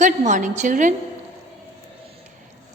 Good morning, children.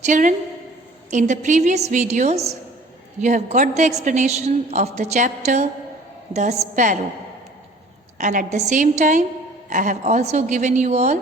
Children, in the previous videos, you have got the explanation of the chapter The Sparrow, and at the same time, I have also given you all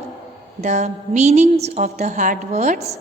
the meanings of the hard words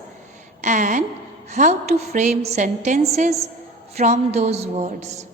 and how to frame sentences from those words.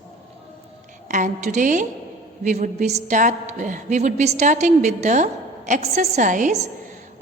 And today we would be starting with the exercise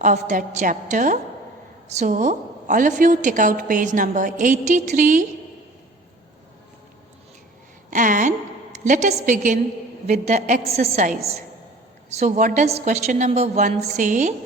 of that chapter. So all of you take out page number 83 and let us begin with the exercise. So what does question number 1 say?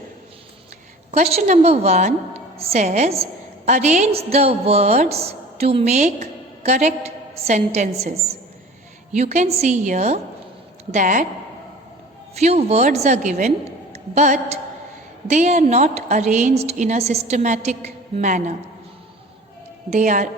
Question number 1 says, arrange the words to make correct sentences. You can see here that few words are given, but they are not arranged in a systematic manner. They are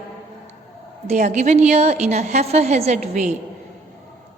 given here in a haphazard way.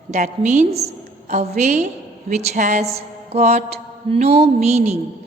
That means a way which has got no meaning.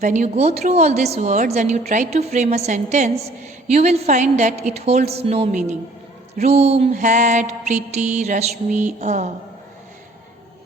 When you go through all these words and you try to frame a sentence, you will find that it holds no meaning. Room, hat, pretty, Rashmi,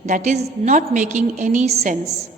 that is not making any sense.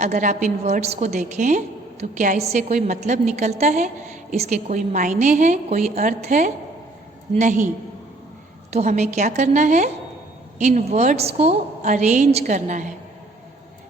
अगर आप इन words को देखें तो क्या इससे कोई मतलब निकलता है? इसके कोई मायने हैं, कोई अर्थ है? नहीं. तो हमें क्या करना है? इन वर्ड्स को अरेंज करना है.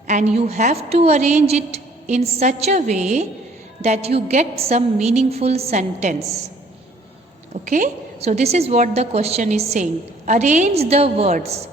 And you have to arrange it in such a way that you get some meaningful sentence. Okay? So this is what the question is saying. Arrange the words.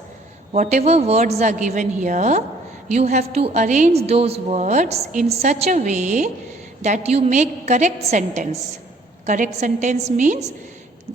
Whatever words are given here, you have to arrange those words in such a way that you make correct sentence. Correct sentence means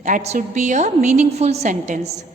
that should be a meaningful sentence.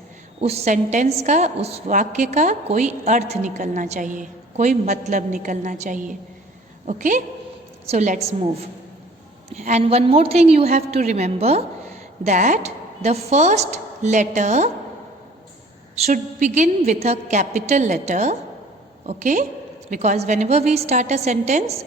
उस sentence का, उस वाक्य का कोई अर्थ निकलना चाहिए, कोई मतलब निकलना चाहिए. Okay? So let's move. And one more thing you have to remember, that the first letter should begin with a capital letter. Okay? Because whenever we start a sentence,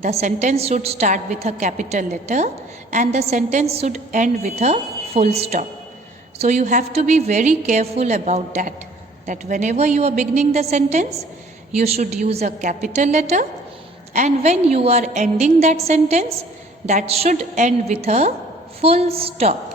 the sentence should start with a capital letter and the sentence should end with a full stop. So you have to be very careful about that. That whenever you are beginning the sentence, you should use a capital letter, and when you are ending that sentence, that should end with a full stop.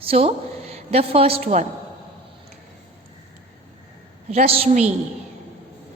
So the first one, Rashmi.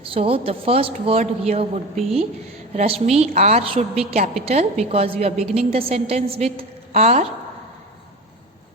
So the first word here would be Rashmi. R should be capital because you are beginning the sentence with R.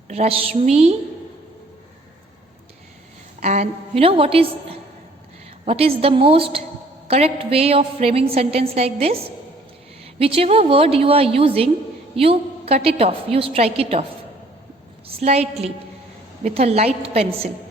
Rashmi. And you know what is the most correct way of framing sentence like this? Whichever word you are using, you cut it off, you strike it off slightly with a light pencil.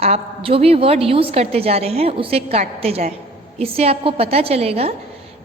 आप जो भी word use करते जा रहे हैं उसे काटते जाएं. इससे आपको पता चलेगा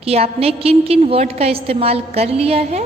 कि आपने किन किन वर्ड का इस्तेमाल कर लिया है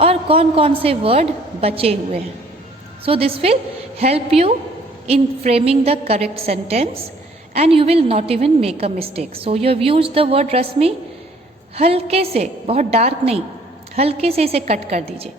और कौन कौन से वर्ड बचे हुए हैं. So this will help you in framing the correct sentence and you will not even make a mistake. So you have used the word रश्मि. हल्के से, बहुत डार्क नहीं, हल्के से इसे कट कर दीजिए.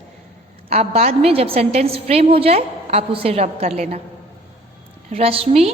आप बाद में जब सेंटेंस फ्रेम हो जाए आप उसे रब कर लेना. Rashmi,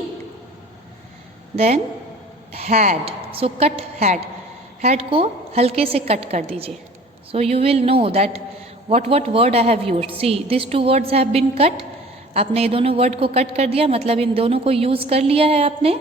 then head. So cut head. Head को हल्के से कट कर दीजिए. So you will know that what word I have used. See, these two words have been cut. आपने ये दोनों वर्ड को कट कर दिया, मतलब इन दोनों को यूज़ कर लिया है आपने.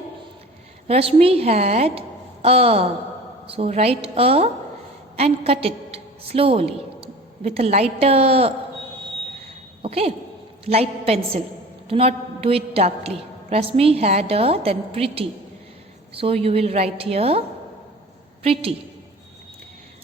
Rashmi had a. So write a and cut it slowly with a lighter, light pencil. Do not do it darkly. Rashmi had a, then pretty. So you will write here pretty.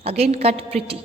Again cut pretty.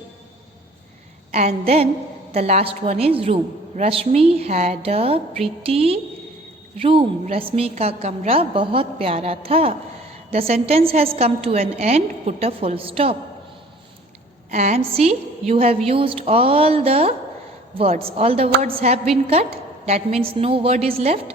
And then the last one is room. Rashmi had a pretty room. रश्मि का कमरा बहुत प्यारा था. The sentence has come to an end. Put a full stop. And see, you have used all the words. All the words have been cut. That means no word is left.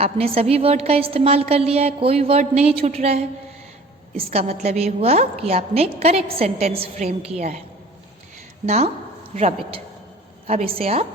आपने सभी word का इस्तेमाल कर लिया है, कोई word नहीं छूट रहा है. इसका मतलब ये हुआ कि आपने करेक्ट सेंटेंस फ्रेम किया है. Now rub it. अब इसे आप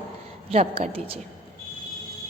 रब कर दीजिए.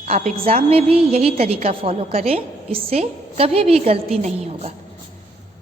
आप एग्ज़ाम में भी यही तरीका फॉलो करें, इससे कभी भी गलती नहीं होगा.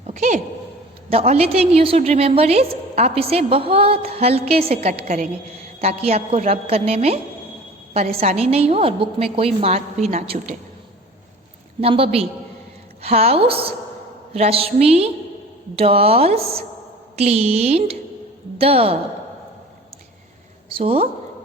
Okay. The only thing you should remember is आप इसे बहुत हल्के से कट करेंगे ताकि आपको रब करने में परेशानी नहीं हो और बुक में कोई मार्क भी ना छूटे. Number B, house Rashmi dolls cleaned the. So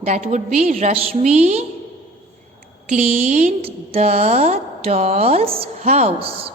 that would be Rashmi cleaned the doll's house.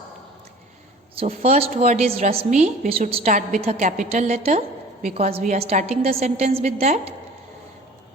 So first word is Rashmi. We should start with a capital letter because we are starting the sentence with that.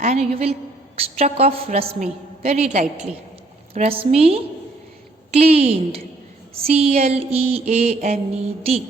And you will struck off Rashmi very lightly. Rashmi cleaned. C-L-E-A-N-E-D.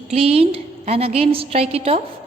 Cleaned. And again strike it off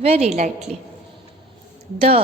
very lightly. The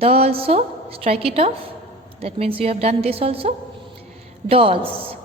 also strike it off. That means you have done this also. Dolls.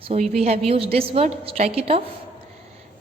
So we have used this word, strike it off.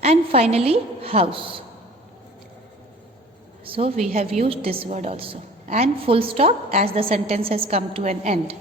And finally house. So we have used this word also. And full stop as the sentence has come to an end.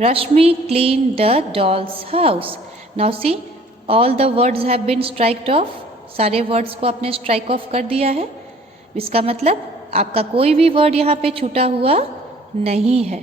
Rashmi cleaned the doll's house. Now see, all the words have been striked off. सारे words को आपने strike off कर दिया है. इसका मतलब आपका कोई भी वर्ड यहाँ पे छूटा हुआ नहीं है.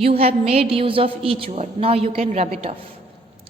You have made use of each word. Now you can rub it off.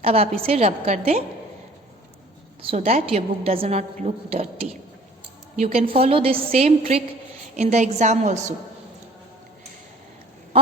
अब आप इसे रब कर दें so that your book does not look dirty. You can follow this same trick in the exam also.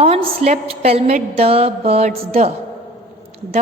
On slept pelmet the birds. The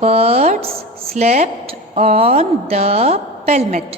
birds slept on the pelmet.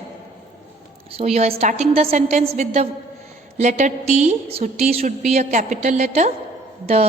So you are starting the sentence with the letter T. So T should be a capital letter. The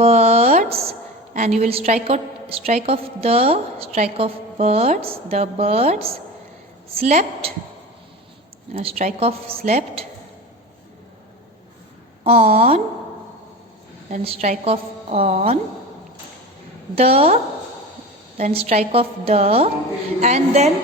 birds, and you will strike off birds. The birds slept. Strike off slept on. Then strike off on. The, then strike off the, and then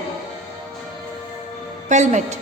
pelmet.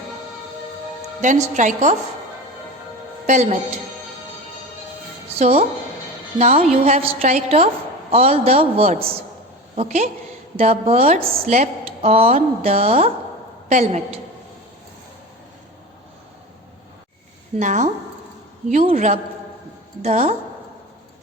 Then strike off pelmet. So now you have striked off all the words. Okay. The birds slept on the pelmet. Now you rub the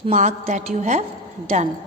mark that you have done,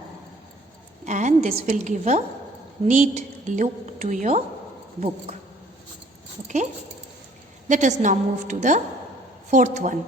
and this will give a neat look to your book. Okay. Let us now move to the fourth one.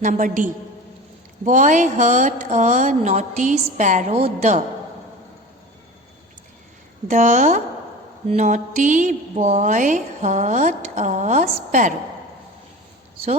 Number D. Boy hurt a naughty sparrow. The naughty boy hurt a sparrow. So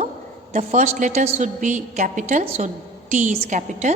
the first letter should be capital. So T is capital.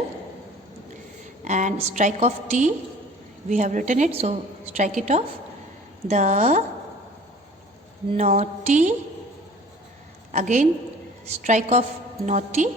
And strike off T. We have written it, so strike it off. The naughty. Again strike off naughty.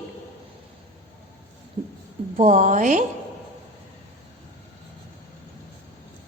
Boy.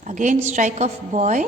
Again strike off boy.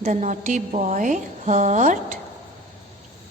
The naughty boy hurt.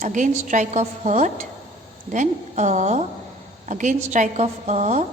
Again strike off hurt. Then a. Again strike off a.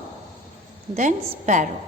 Then sparrow.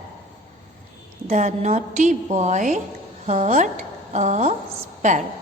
The naughty boy hurt a sparrow.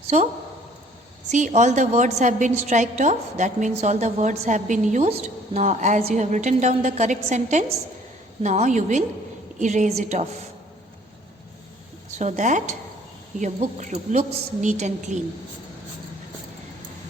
So see, all the words have been striked off. That means all the words have been used. Now as you have written down the correct sentence, now you will erase it off so that your book looks neat and clean.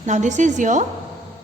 Now this is your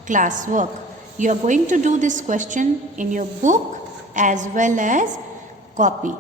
class work. You are going to do this question in your book as well as copy.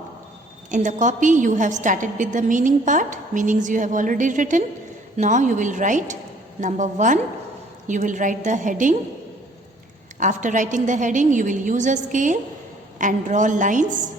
In the copy you have started with the meaning part. Meanings you have already written. Now you will write number 1. You will write the heading. After writing the heading you will use a scale and draw lines.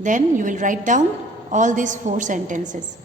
Then you will write down all these 4 sentences.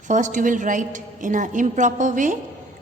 First you will write in an improper way.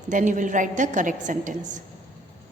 Then you will write the correct sentence.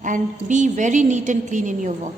And be very neat and clean in your work.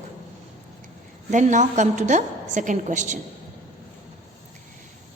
Then now come to the second question.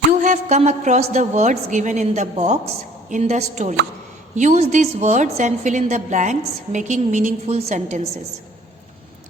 You have come across the words given in the box in the story. Use these words and fill in the blanks, making meaningful sentences.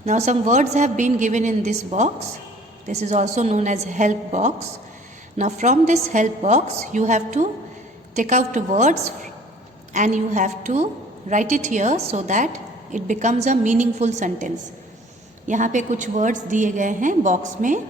Now some words have been given in this box. This is also known as help box. Now from this help box, you have to take out the words and you have to write it here so that it becomes a meaningful sentence. यहाँ पे कुछ words दिए गए हैं box में.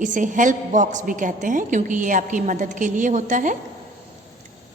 इसे help box भी कहते हैं क्योंकि ये आपकी मदद के लिए होता है.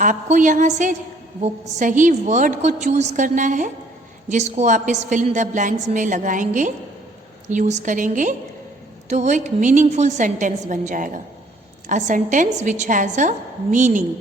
आपको यहाँ से वो सही वर्ड को चूज़ करना है जिसको आप इस फिल इन द ब्लैंक्स में लगाएंगे, यूज़ करेंगे तो वो एक मीनिंगफुल सेंटेंस बन जाएगा. A sentence which has a meaning,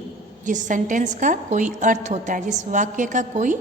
जिस सेंटेंस का कोई अर्थ होता है, जिस वाक्य का कोई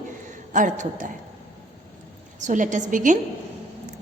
अर्थ होता है. So let us begin.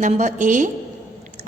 Number A,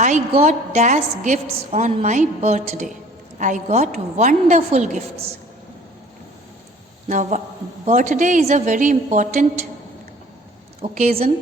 I got dash gifts on my birthday. I got wonderful gifts. Now, birthday is a very important occasion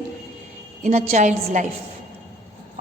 in a child's life.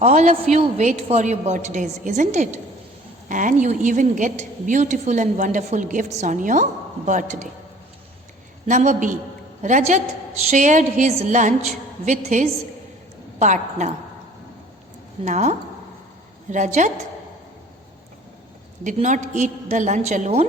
All of you wait for your birthdays, isn't it? And you even get beautiful and wonderful gifts on your birthday. Number B, Rajat shared his lunch with his partner. Now, Rajat did not eat the lunch alone.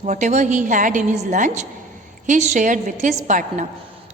Whatever he had in his lunch, he shared with his partner.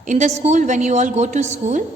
In the school, when you all go to school,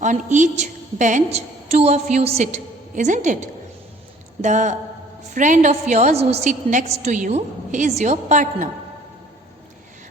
on each bench, 2 of you sit, isn't it? The friend of yours who sit next to you is your partner.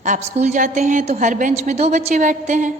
आप school जाते हैं तो हर bench में 2 बच्चे बैठते हैं.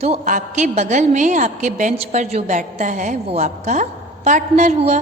तो आपके बगल में आपके बेंच पर जो बैठता है वो आपका पार्टनर हुआ.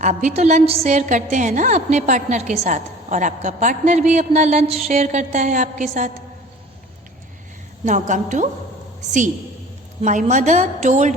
आप भी तो लंच शेयर करते हैं ना अपने पार्टनर के साथ, और आपका पार्टनर भी अपना लंच शेयर करता है आपके साथ. Now come to C. My mother told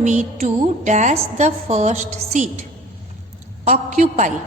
me to dash the first seat. Occupy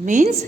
means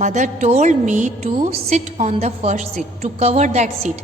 mother told me to sit on the first seat, to cover that seat.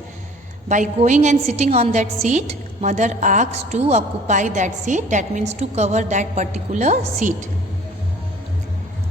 By going and sitting on that seat, mother asked to occupy that seat. That means to cover that particular seat.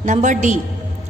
Number D,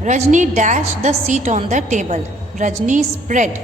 Rajni dashed the seat on the table. Rajni spread.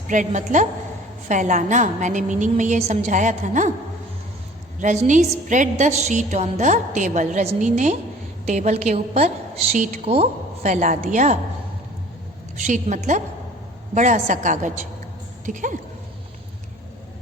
Spread मतलब फैलाना. मैंने meaning में ये समझाया था ना. Rajni spread the sheet on the table. Rajni ने table के ऊपर शीट को फैला दिया. शीट मतलब बड़ा सा कागज, ठीक है.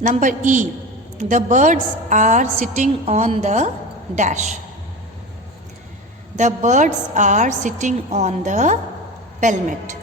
Number E, the birds are sitting on the dash. The birds are sitting on the pelmet.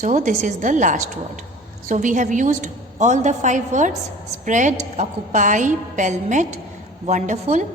So this is the last word. So we have used all the 5 words: spread, occupy, pelmet, wonderful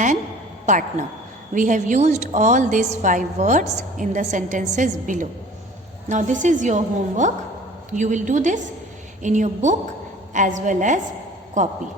and partner. We have used all these 5 words in the sentences below. Now this is your homework. You will do this in your book as well as copy.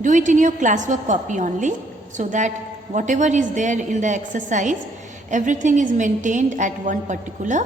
Do it in your classwork copy only, so that whatever is there in the exercise, everything is maintained at one particular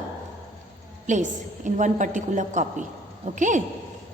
place, in one particular copy. Okay?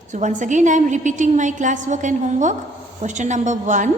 So once again I am repeating my classwork and homework. Question number 1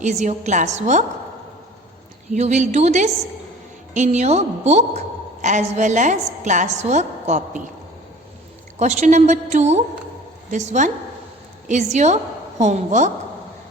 is your classwork. You will do this in your book as well as classwork copy. Question number 2, this one is your homework.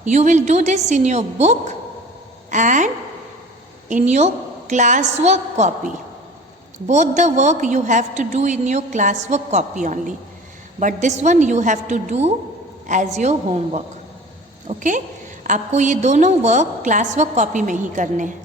You will do this in your book and in your classwork copy. Both the work you have to do in your classwork copy only, but this one you have to do as your homework. Okay? आपको ये दोनों work classwork copy में ही करने हैं.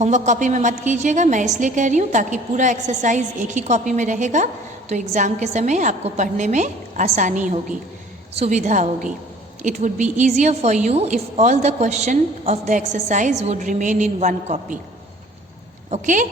Homework copy में मत कीजिएगा. मैं इसलिए कह रही हूँ ताकि पूरा एक्सरसाइज एक ही कॉपी में रहेगा, तो एग्ज़ाम के समय आपको पढ़ने में आसानी होगी, सुविधा होगी. It would be easier for you if all the question of the exercise would remain in one copy. Okay?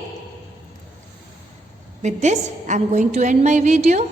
With this, I am going to end my video.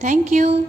Thank you.